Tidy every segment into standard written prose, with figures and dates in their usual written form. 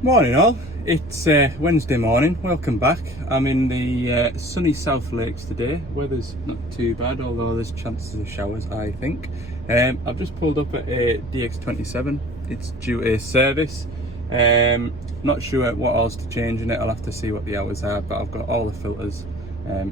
Morning all, it's Wednesday morning, welcome back. I'm in the sunny South Lakes today. Weather's not too bad, although there's chances of showers, I think. I've just pulled up at a DX27, it's due a service. Not sure what else to change in it, I'll have to see what the hours are, but I've got all the filters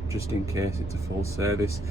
just in case it's a full service.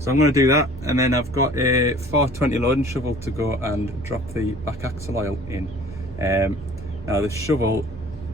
So I'm going to do that, and then I've got a 420 loading shovel to go and drop the back axle oil in. Now the shovel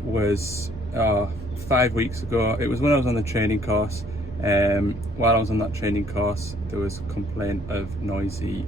was 5 weeks ago. It was when I was on the training course. While I was on that training course, there was a complaint of noisy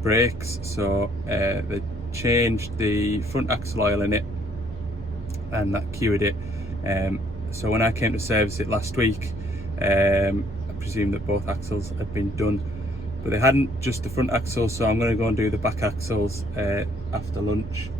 brakes, so they changed the front axle oil in it, and that cured it. So when I came to service it last week, I presumed that both axles had been done, but they hadn't, just the front axle. So I'm going to go and do the back axles after lunch.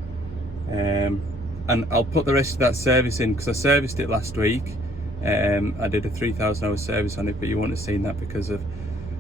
And I'll put the rest of that service in because I serviced it last week. I did a 3,000 hour service on it, but you wouldn't have seen that because of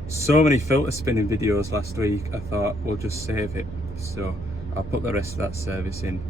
so many filter spinning videos last week. I thought we'll just save it, so I'll put the rest of that service in.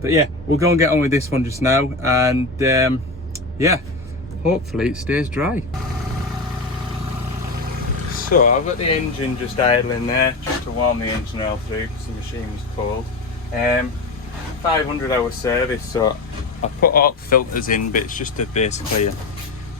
But yeah, we'll go and get on with this one just now, and yeah, hopefully it stays dry. So I've got the engine just idling there just to warm the engine oil through because the machine was cold. 500 hour service, so I put all filters in, but it's just basically a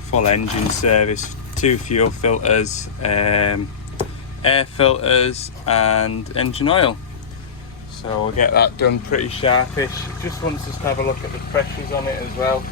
full engine service. 2 fuel filters, air filters and engine oil. So we'll get that done pretty sharpish. Just wants us to have a look at the pressures on it as well.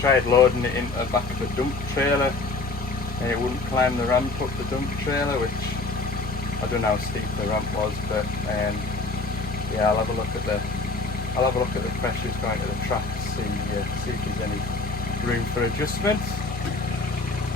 Tried loading it into the back of a dump trailer and it wouldn't climb the ramp up the dump trailer, which I don't know how steep the ramp was, but yeah, I'll have a look at the pressures going to the track to see if there's any room for adjustment.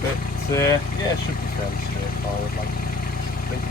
But yeah, it should be fairly straightforward, like I think.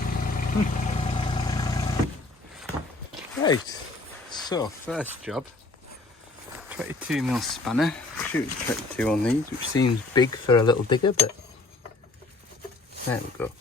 Right, so first job, 22mm spanner, shooting 22 on these, which seems big for a little digger, but there we go,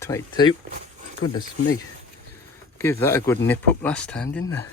22. Goodness me. Give that a good nip up last time, didn't I?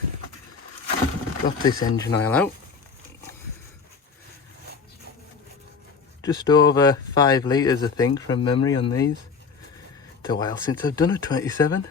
Drop this engine oil out. Just over 5 litres I think from memory on these. It's a while since I've done a 27.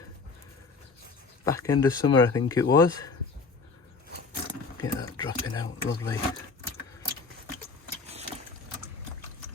Back end of summer I think it was. Get that dropping out, lovely.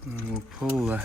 And we'll pull the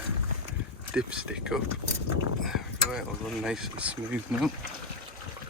dipstick up. There we go, it'll run nice and smooth now.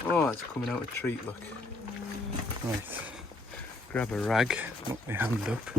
Oh, it's coming out a treat, look. Right, grab a rag, knock my hand up.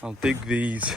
I'll dig these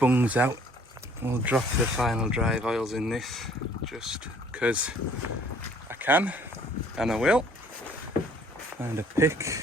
bungs out. We'll drop the final drive oils in this, just because I can, and I will. Find a pick,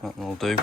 that will do.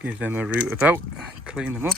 Give them a root about, clean them up.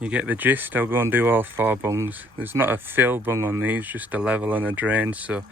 You get the gist. I'll go and do all 4 bungs. There's not a fill bung on these, just a level and a drain. So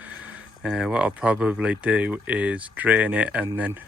what I'll probably do is drain it and then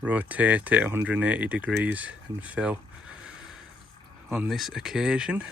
rotate it 180 degrees and fill on this occasion.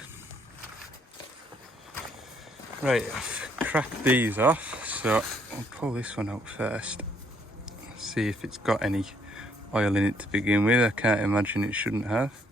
Right, I've cracked these off, so I'll pull this one out first. See if it's got any oil in it to begin with. I can't imagine it shouldn't have.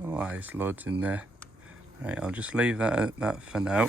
Oh, there's loads in there. Right, I'll just leave that at that for now.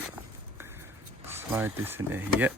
Slide this into here.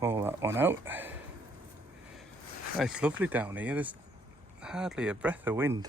Pull that one out. Oh, it's lovely down here. There's hardly a breath of wind.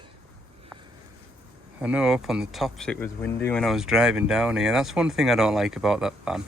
I know up on the tops it was windy when I was driving down here. That's one thing I don't like about that van.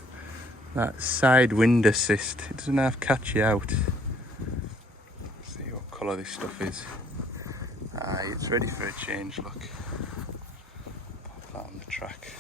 That side wind assist. It doesn't half catch you out. Let's see what colour this stuff is. Aye, it's ready for a change, look. Pop that on the track.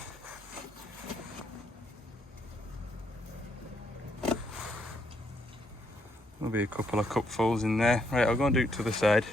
There'll be a couple of cupfuls in there. Right, I'll go and do it to the side.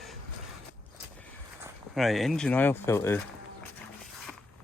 Right, engine oil filter.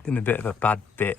In a bit of a bad bit.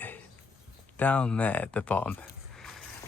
Down there at the bottom.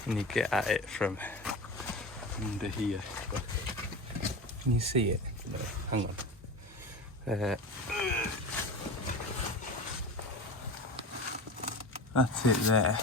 and you get at it from under here. Can you see it? No, hang on. That's it there.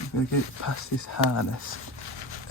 I'm going to get it past this harness,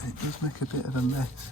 and it does make a bit of a mess.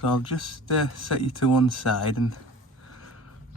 So I'll just set you to one side and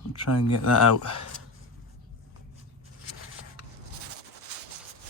I'll try and get that out.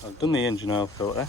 I've done the engine oil filter.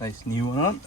Nice new one on.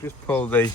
Just pull the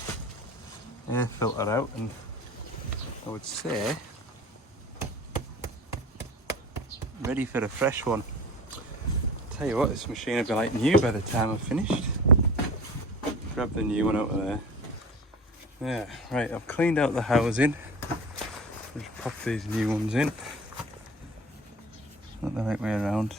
air filter out, and I would say ready for a fresh one. Tell you what, this machine will be like new by the time I've finished. Grab the new one out of there. Yeah, right, I've cleaned out the housing. I'll just pop these new ones in. Not the right way around.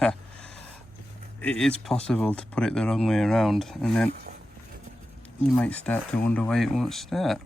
Ha. It is possible to put it the wrong way around, and then you might start to wonder why it won't start.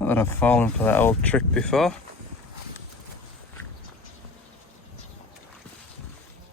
Not that I've fallen for that old trick before.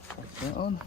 Put that on.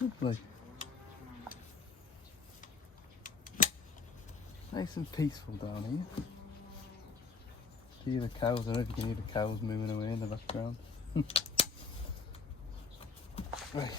Lovely. Nice and peaceful down here. Do you hear the cows? I don't know if you can hear the cows moving away in the background. Right.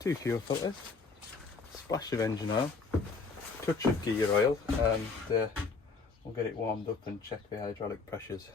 2 fuel filters, splash of engine oil, touch of gear oil, and we'll get it warmed up and check the hydraulic pressures.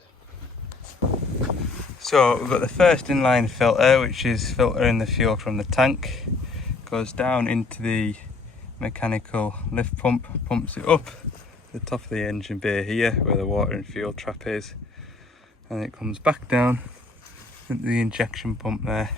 So we've got the first inline filter, which is filtering the fuel from the tank. Goes down into the mechanical lift pump, pumps it up to the top of the engine bay here where the water and fuel trap is, and it comes back down into the injection pump there.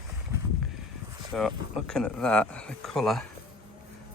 So looking at that, the colour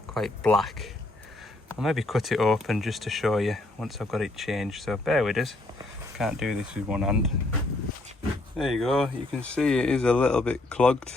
quite black. I'll maybe cut it open just to show you once I've got it changed, so bear with us. Can't do this with one hand. There you go, you can see it is a little bit clogged.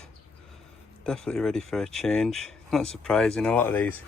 Definitely ready for a change. Not surprising, a lot of these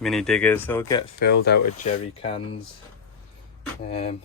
mini diggers, they'll get filled out of jerry cans. A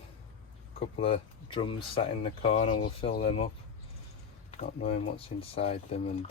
couple of drums sat in the corner, we'll fill them up, not knowing what's inside them, and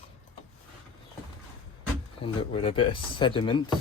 end up with a bit of sediment.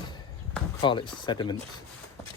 I'll call it sediment.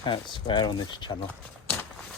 Can't swear on this channel.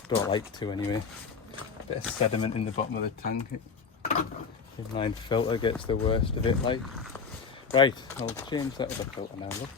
Don't like to anyway. Bit of sediment in the bottom of the tank. Inline filter gets the worst of it, like. Right, I'll change that other filter now, look.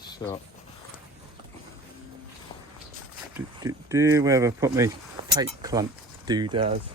So, where have I put my pipe clamp doodads?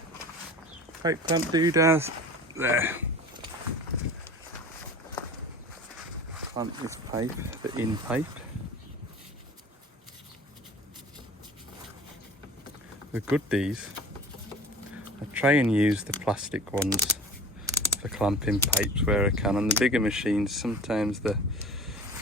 Pipe clamp doodads, there. Clamp this pipe, the in pipe. The good these, I try and use the plastic ones for clamping pipes where I can. On the bigger machines, sometimes the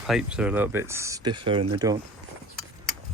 pipes are a little bit stiffer and they don't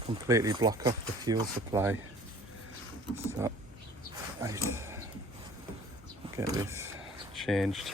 completely block off the fuel supply. So I'll get this changed.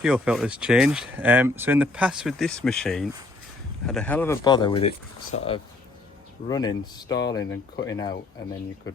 Fuel filter's changed. So in the past with this machine, I had a hell of a bother with it sort of running, stalling and cutting out, and then you could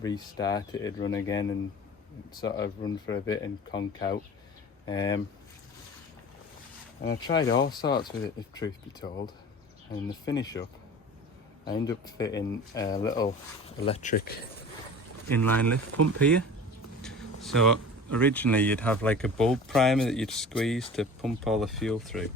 restart it, it'd run again and sort of run for a bit and conk out. And I tried all sorts with it, if truth be told, and in the finish up I ended up fitting a little electric inline lift pump here. So originally you'd have like a bulb primer that you'd squeeze to pump all the fuel through,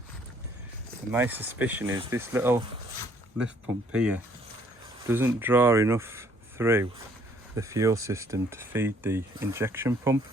and my suspicion is this little lift pump here doesn't draw enough through the fuel system to feed the injection pump.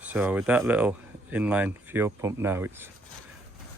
So with that little inline fuel pump now, it's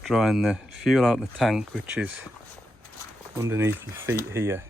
drawing the fuel out the tank, which is underneath your feet here,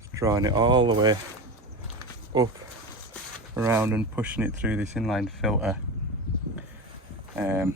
it's drawing it all the way up around and pushing it through this inline filter, and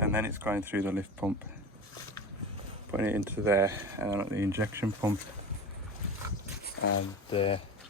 then it's going through the lift pump, putting it into there and then at the injection pump. And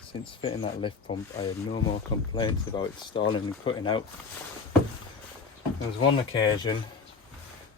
since fitting that lift pump, I had no more complaints about it stalling and cutting out. There was one occasion,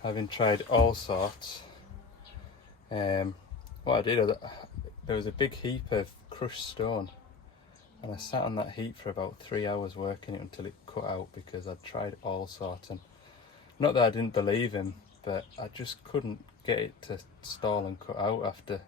having tried all sorts, what I did, there was a big heap of crushed stone, and I sat on that heap for about 3 hours working it until it cut out, because I'd tried all sorts, and not that I didn't believe him, but I just couldn't get it to stall and cut out. After,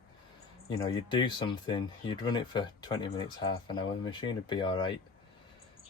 you know, you'd do something, you'd run it for 20 minutes, half an hour, the machine would be alright,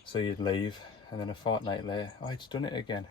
so you'd leave, and then a fortnight later, oh, it's done it again.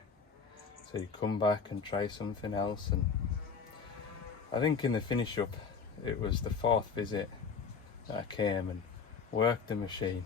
So you'd come back and try something else, and I think in the finish up, it was the 4th visit that I came and worked the machine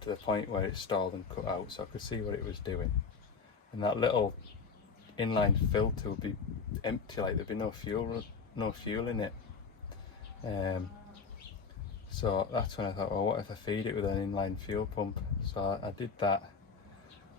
to the point where it stalled and cut out, so I could see what it was doing. And that little inline filter would be empty, like there'd be no fuel in it. So that's when I thought, well, what if I feed it with an inline fuel pump? So I did that,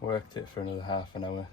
worked it for another half an hour.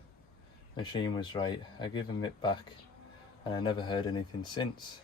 Machine was right. I gave him it back, and I never heard anything since.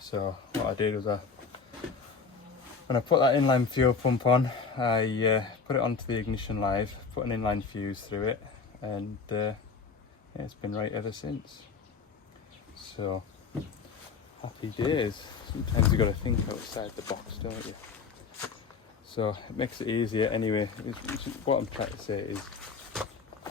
So what I did was, when I put that inline fuel pump on, I put it onto the ignition live, put an inline fuse through it, and yeah, it's been right ever since. So happy days. Sometimes you've got to think outside the box, don't you? So it makes it easier anyway. What I'm trying to say is,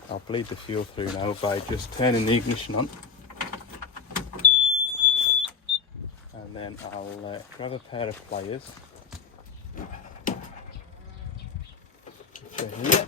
I'll bleed the fuel through now by just turning the ignition on, and then I'll grab a pair of pliers, which are here,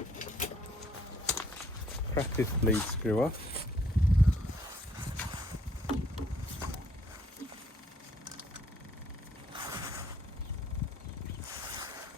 crack this bleed screw off,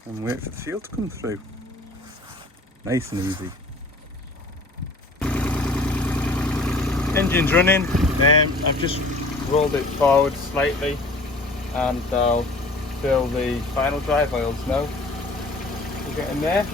and wait for the fuel to come through. Nice and easy. Engine's running. I've just rolled it forward slightly, and I'll fill the final drive oils now. We're getting there.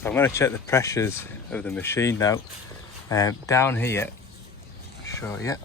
So I'm going to check the pressures of the machine now. Down here, I'll show you.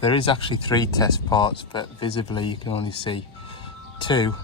There is actually 3 test ports, but visibly you can only see 2,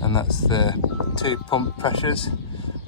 and that's the 2 pump pressures.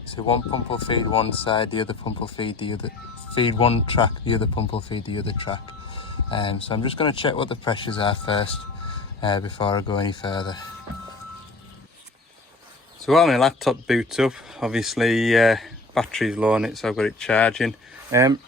So one pump will feed one side, the other pump will feed one track, the other pump will feed the other track. So I'm just going to check what the pressures are first before I go any further. So while my laptop boots up, obviously battery's low on it, so I've got it charging. I've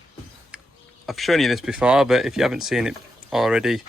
shown you this before, but if you haven't seen it already,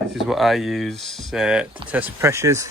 this is what I use to test pressures.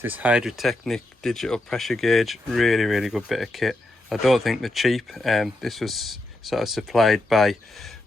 This Hydrotechnic digital pressure gauge, really good bit of kit. I don't think they're cheap. This was sort of supplied by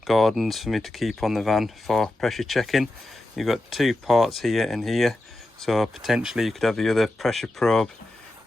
Gordon's for me to keep on the van for pressure checking. You've got 2 ports here and here, so potentially you could have the other pressure probe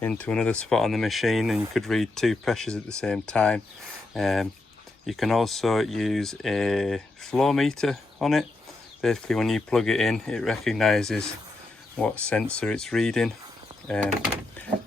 into another spot on the machine, and you could read 2 pressures at the same time. You can also use a flow meter on it. Basically, when you plug it in, it recognises what sensor it's reading. And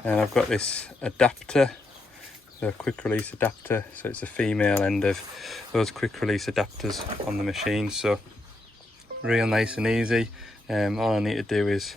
I've got this adapter, the quick release adapter, so it's a female end of those quick release adapters on the machine, so real nice and easy. All I need to do is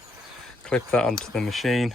clip that onto the machine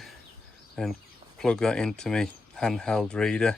and plug that into my handheld reader,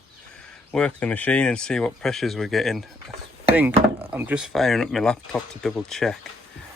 work the machine and see what pressures we're getting. I think I'm just firing up my laptop to double check,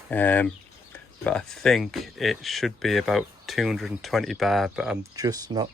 but I think it should be about 220 bar, but I'm just not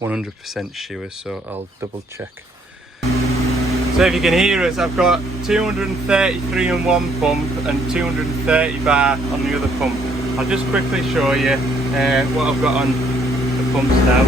100% sure, so I'll double check. So if you can hear us, I've got 233 on one pump and 230 bar on the other pump. I'll just quickly show you what I've got on the pumps now.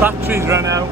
Battery's run out.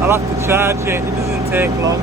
I'll have to charge it. It doesn't take long.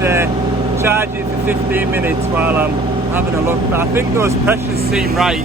charge it for 15 minutes while I'm having a look, but I think those pressures seem right.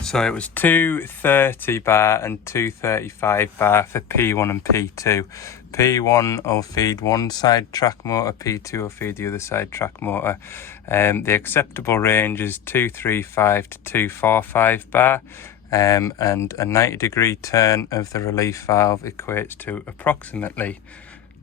So it was 230 bar and 235 bar for P1 and P2. P1 will feed one side track motor, P2 will feed the other side track motor. The acceptable range is 235 to 245 bar, and a 90-degree turn of the relief valve equates to approximately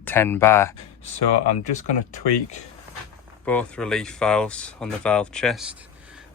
10 bar. So I'm just going to tweak both relief valves on the valve chest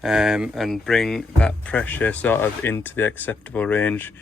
and bring that pressure sort of into the acceptable range.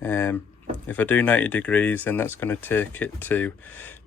If I do 90 degrees, then that's going to take it to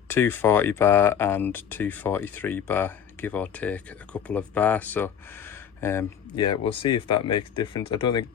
240 bar and 243 bar, give or take a couple of bar. So yeah, we'll see if that makes a difference. I don't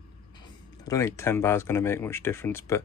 think 10 bar is going to make much difference, but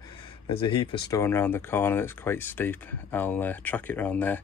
there's a heap of stone around the corner that's quite steep. I'll track it around there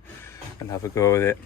and have a go with it.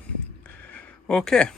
Okay.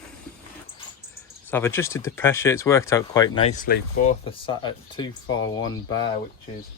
So I've adjusted the pressure, it's worked out quite nicely. Both are sat at 241 bar, which is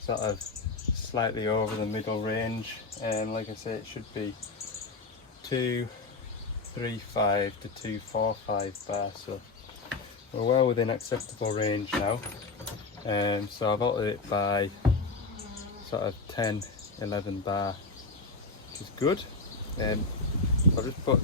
sort of slightly over the middle range. Like I say, it should be 235 to 245 bar, so we're well within acceptable range now. So I've altered it by sort of 10, 11 bar, which is good. I've just put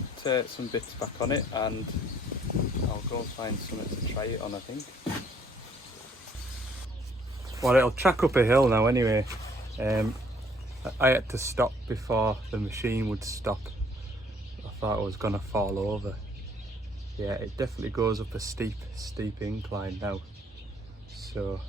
some bits back on it, and I'll go and find something to try it on, I think. Well, it'll track up a hill now anyway. I had to stop before the machine would stop. I thought I was gonna fall over. Yeah, it definitely goes up a steep incline now. So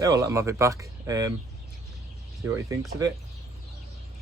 yeah, we'll let him have it back. See what he thinks of it.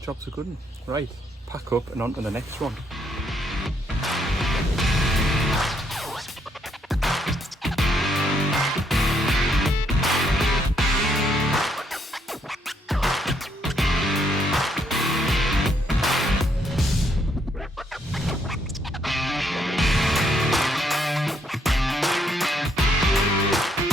Job's a good one. Right, pack up and on to the next one.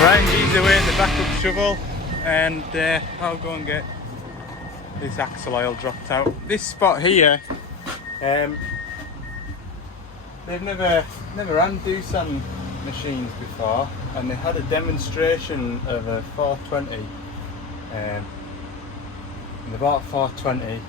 Right, he's away in the backup shovel, and I'll go and get this axle oil dropped out. This spot here, they've never ran Doosan machines before, and they had a demonstration of a 420, and they bought a 420,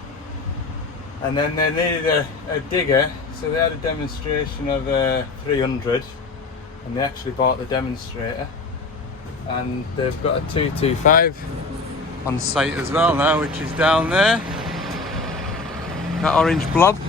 and then they needed a digger, so they had a demonstration of a 300, and they actually bought the demonstrator. And they've got a 225 on site as well now, which is down there, that orange blob.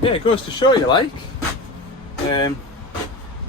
Yeah, it goes to show you, like, and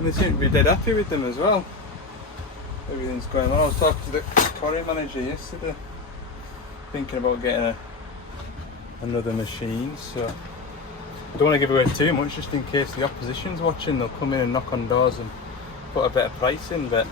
they seem to be dead happy with them as well. Everything's going well. I was talking to the quarry manager yesterday, thinking about getting another machine, so I don't want to give away too much, just in case the opposition's watching. They'll come in and knock on doors and put a better price in. But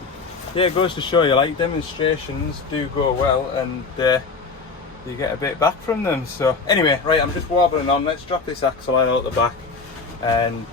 yeah, it goes to show you, like, demonstrations do go well, and you get a bit back from them. So anyway, right, I'm just wobbling on. Let's drop this axle oil out the back, and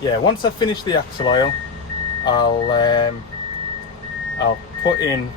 yeah, once I finish the axle oil, I'll put in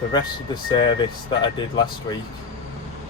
the rest of the service that I did last week.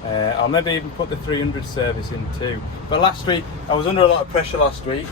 I'll maybe even put the 300 service in too. But last week, I was under a lot of pressure last week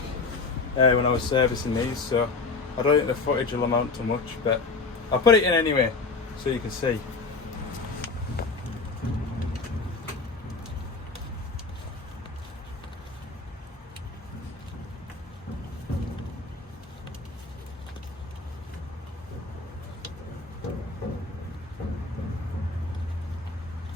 when I was servicing these, so I don't think the footage will amount to much, but I'll put it in anyway so you can see.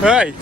Right,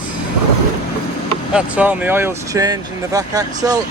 that's all my oil's changed in the back axle.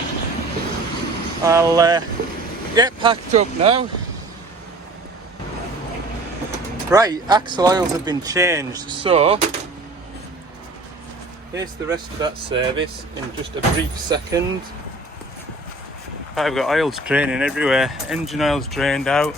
I'll get packed up now. Right, axle oils have been changed, so here's the rest of that service in just a brief second. I've got oils draining everywhere, engine oil's drained out,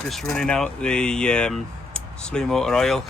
just running out the slew motor oil.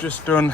Just done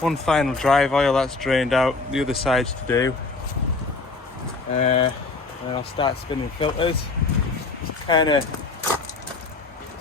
one final drive oil, that's drained out, the other side's to do. And I'll start spinning filters. It's kind of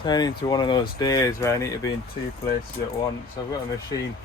turning into one of those days where I need to be in two places at once. I've got a machine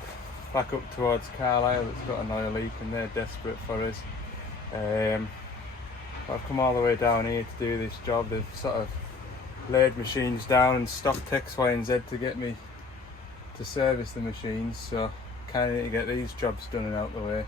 back up towards Carlisle that's got an oil leak and they're desperate for us. I've come all the way down here to do this job. They've sort of laid machines down and stopped X, Y and Z to get me to service the machines, so kind of need to get these jobs done and out the way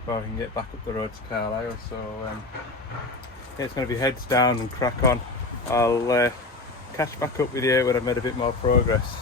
before I can get back up the road to Carlisle. So yeah, it's going to be heads down and crack on. I'll catch back up with you when I've made a bit more progress.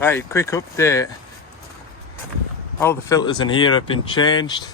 Right, quick update. All the filters in here have been changed.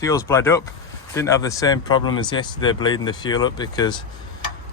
Fuel's bled up. Didn't have the same problem as yesterday bleeding the fuel up because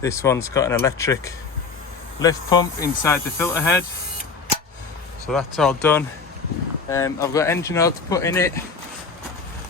this one's got an electric lift pump inside the filter head. So that's all done. I've got engine oil to put in it.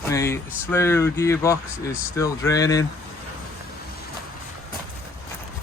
The slew gearbox is still draining.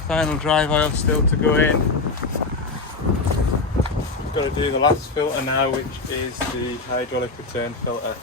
Final drive oil still to go in. Got to do the last filter now, which is the hydraulic return filter.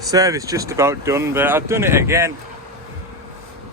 Service just about done, but I've done it again.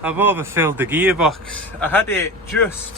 I've overfilled the gearbox. I had it just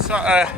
sort of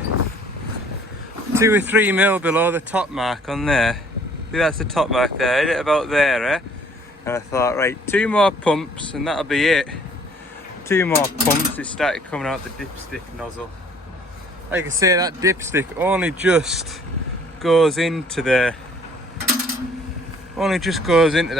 2 or 3 mil below the top mark on there. See, that's the top mark there. I had it about there, eh? And I thought, right, 2 more pumps and that'll be it. 2 more pumps, it started coming out the dipstick nozzle. Like I say, that dipstick only just goes into the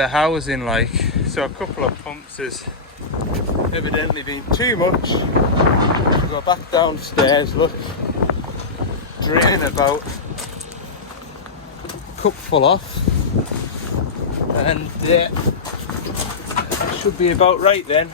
housing, like. So a couple of pumps has evidently been too much. We'll go back downstairs, look, drain about a cup full off, and should be about right then.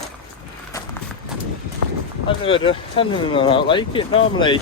I've never run out like it normally.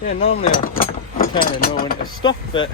Normally I kind of know when to stop, but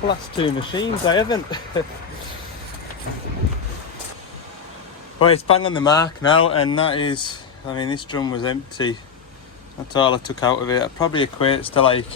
the last 2 machines I haven't. Well, it's bang on the mark now, and that is, I mean, this drum was empty. That's all I took out of it. It probably equates to like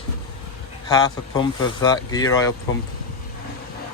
half a pump of that gear oil pump.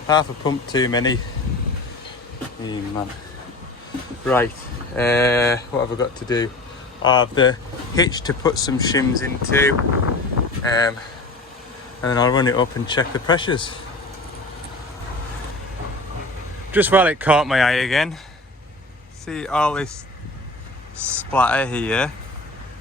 Half a pump too many. Man. Right, what have I got to do? I have the hitch to put some shims into, and then I'll run it up and check the pressures. Just while it caught my eye again, see all this splatter here,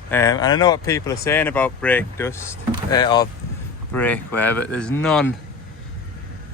and I know what people are saying about brake dust or brake wear, but there's none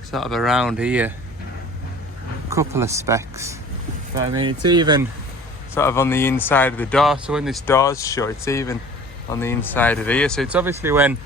sort of around here. A couple of specks. But I mean, it's even sort of on the inside of the door, so when this door's shut, it's even on the inside of here. So it's obviously when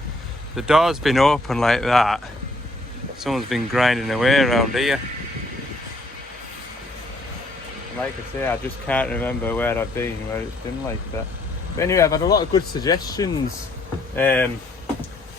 the door's been open like that, someone's been grinding away around here. And like I say, I just can't remember where I've been, where it's been like that. But anyway, I've had a lot of good suggestions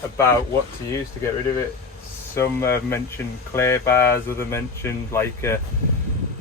about what to use to get rid of it. Some have mentioned clay bars, other mentioned like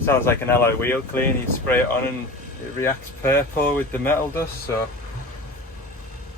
sounds like an alloy wheel clean. You spray it on and it reacts purple with the metal dust. So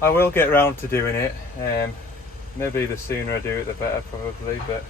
I will get round to doing it. Maybe the sooner I do it the better, probably. But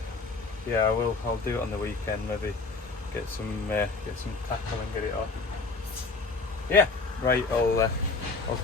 yeah, I'll do it on the weekend. Maybe get some tackle and get it off. Yeah, right. I'll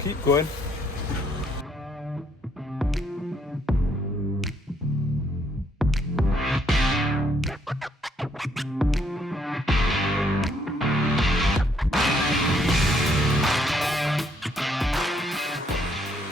keep going.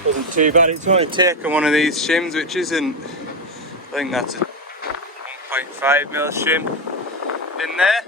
Wasn't too bad. It's only taken one of these shims, which isn't, I think that's a 1.5mm shim in there,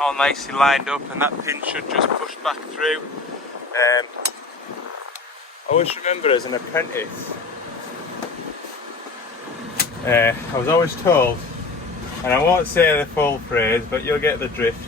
all nicely lined up, and that pin should just push back through. always remember as an apprentice, I was always told, and I won't say the full phrase, but you'll get the drift.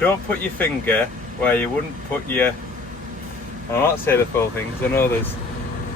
Don't put your finger where you wouldn't put your... I won't say the full thing because I know there's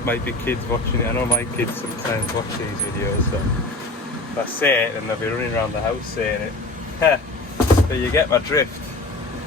might be kids watching it. I know my kids sometimes watch these videos, so if I say it then they'll be running around the house saying it. But you get my drift.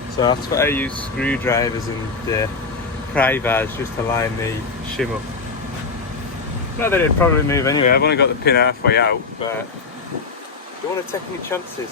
So that's what I use screwdrivers and pry bars just to line the shim up. Not that it'd probably move anyway, I've only got the pin halfway out, but don't want to take any chances.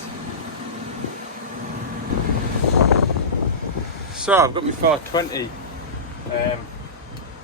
So I've got my 420,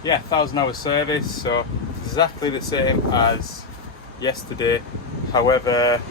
yeah, 1,000 hour service, so exactly the same as yesterday. However,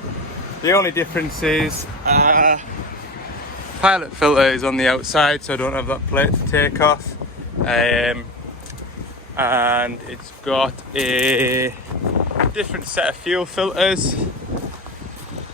the only difference is pilot filter is on the outside, so I don't have that plate to take off, and it's got a different set of fuel filters.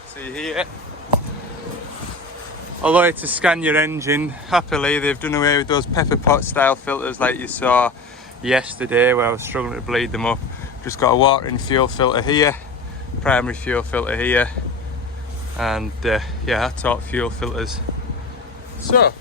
See here. Although it's to scan your engine, happily they've done away with those pepper pot style filters like you saw yesterday where I was struggling to bleed them up. Just got a water and fuel filter here, primary fuel filter here, and yeah, that's all fuel filters. So,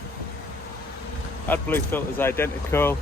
AdBlue filter's identical,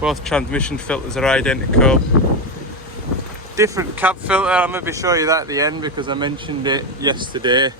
both transmission filters are identical. Different cab filter, I'll maybe show you that at the end because I mentioned it yesterday.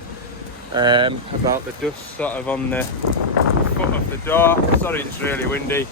About the dust sort of on the foot of the door. Sorry, it's really windy.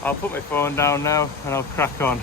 I'll put my phone down now and I'll crack on.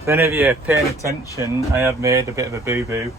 If any of you are paying attention, I have made a bit of a boo-boo.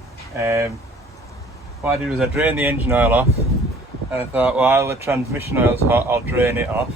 What I did was I drained the engine oil off, and I thought while the transmission oil's hot, I'll drain it off.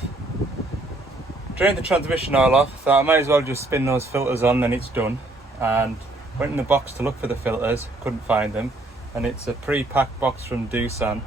Drained the transmission oil off, thought I might as well just spin those filters on, then it's done. And went in the box to look for the filters, couldn't find them. And it's a pre-packed box from Doosan.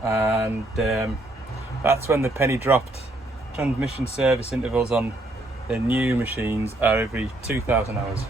And that's when the penny dropped. Transmission service intervals on the new machines are every 2,000 hours.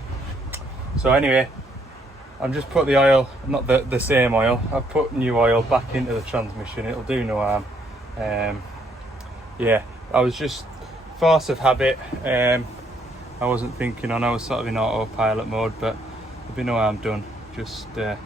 So anyway, I've just put the oil, not the same oil, I've put new oil back into the transmission. It'll do no harm. Yeah, I was just force of habit. I wasn't thinking on, I was sort of in autopilot mode, but there'll be no harm done. Just a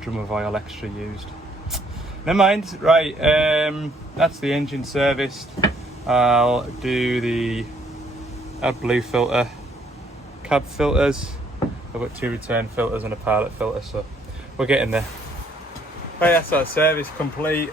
drum of oil extra used. Never mind. Right, that's the engine serviced. I'll do the AdBlue filter, cab filters. I've got 2 return filters and a pilot filter, so we're getting there. Right, that's our service complete.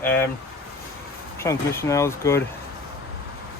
Transmission oil's good.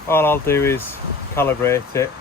All I'll do is calibrate it,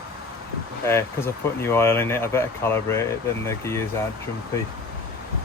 because I put new oil in it. I better calibrate it, then the gears aren't jumpy.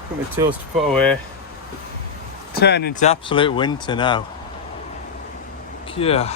Got my tools to put away. Turned into absolute winter now. Yeah.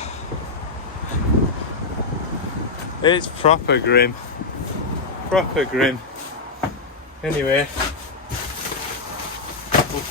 It's proper grim. Proper grim. Anyway,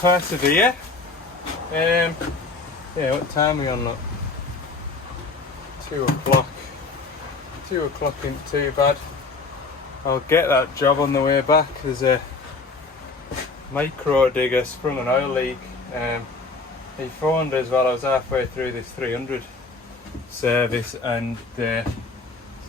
persevere. Yeah, what time are we on? Look, 2 o'clock. 2 o'clock ain't too bad. I'll get that job on the way back. There's a micro digger sprung an oil leak. He phoned us while I was halfway through this 300 service, and he's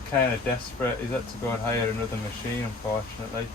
kind of desperate. He's had to go and hire another machine, unfortunately.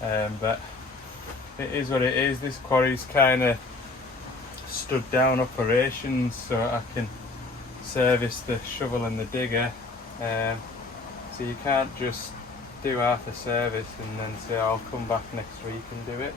But it is what it is. This quarry's kind of stood down operations, so I can service the shovel and the digger. So you can't just do half a service and then say I'll come back next week and do it.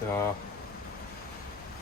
So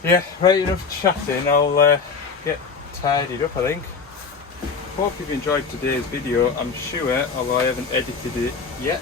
yeah, right, enough chatting. I'll get tidied up, I think. Hope you've enjoyed today's video. I'm sure, although I haven't edited it yet,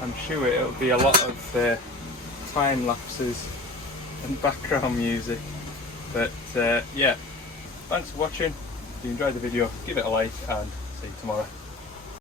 I'm sure it'll be a lot of time lapses and background music. But yeah, thanks for watching. If you enjoyed the video, give it a like and see you tomorrow.